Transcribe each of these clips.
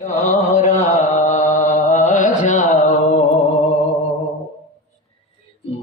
دورا جاؤ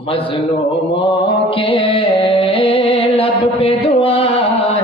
مظلوموں کے لب پہ دعا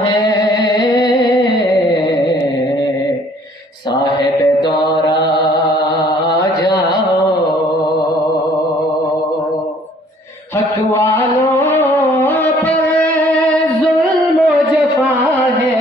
ہے، صاحب دورا جاؤ حق والوں پر ظلم و جفا ہے،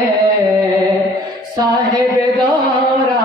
صاحب دورا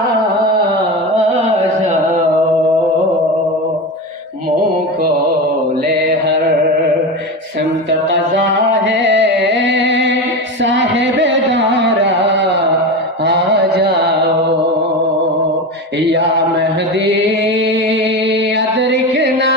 منہ کھولے ہر سمت قضا ہے، صاحب دورا آ جاؤ یا مہدی ادرکنا،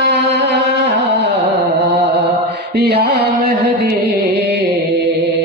یا مہدی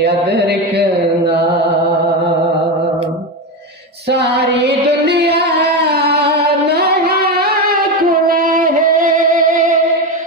ادرکنا۔ ساری دنیا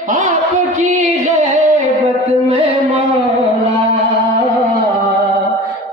آپ کی غیبت میں مولا،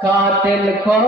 قاتل کو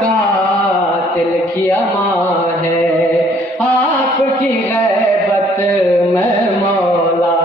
قاتل کی امان ہے، آپ کی غیبت میں مولا،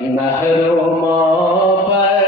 محروموں پر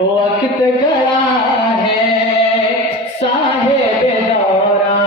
وقت گیا ہے، صاحب دورا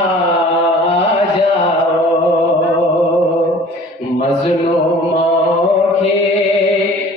جاؤ مظلوموں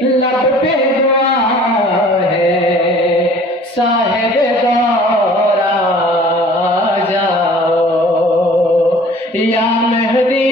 لب پہ دعا ہے، صاحب دورا جاؤ یا مہدی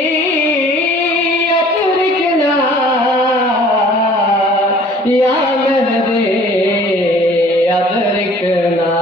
ادرکنا، یا مہدی ادرکنا۔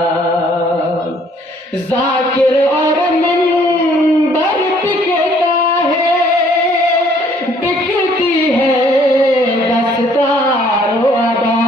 ذاکر اور منبر بکتا ہے، بکتی ہے دستار و عبا،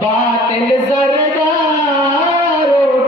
باطل زرداروں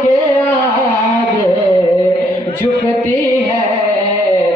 کے آگے جھکتی ہے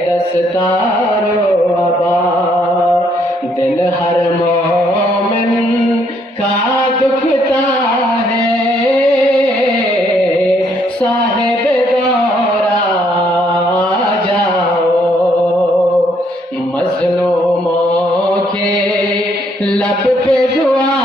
دستار و عبا، دل ہر مومن کا دکھتا ہے، صاحب دورا جاؤ مظلوموں کے لب پہ دعا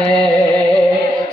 ہے،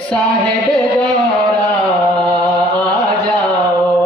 صاحب دورا جاؤ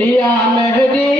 یا مہدی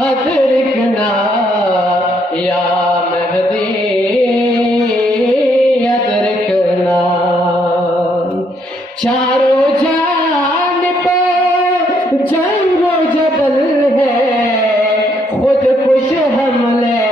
ادرکنا، یا مہدی ادرکنا۔ چاروں جانب جنگ و جدل ہے، خود کش حملے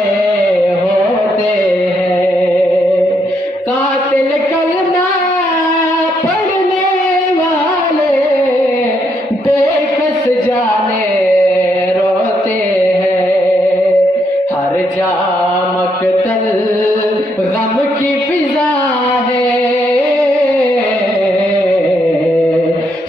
ہوتے ہیں، قاتل کلمہ پڑھنے والے بے کس جانے روتے ہیں، ہر جا مقتل غم کی فضا ہے،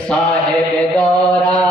صاحب دورا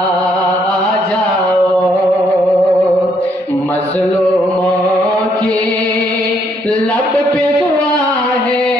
جاؤ مظلوموں کی لب پہ دعا ہے،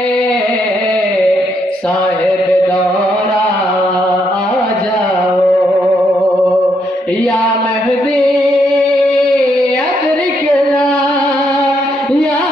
صاحب دورا جاؤ یا مہدی ادرکنا، یا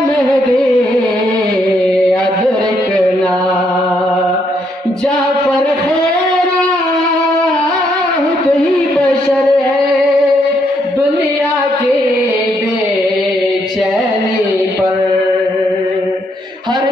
مہدی ادرکنا۔ جعفر خیرہ ہی بشر ہے، دنیا کی بے چینی پر ہر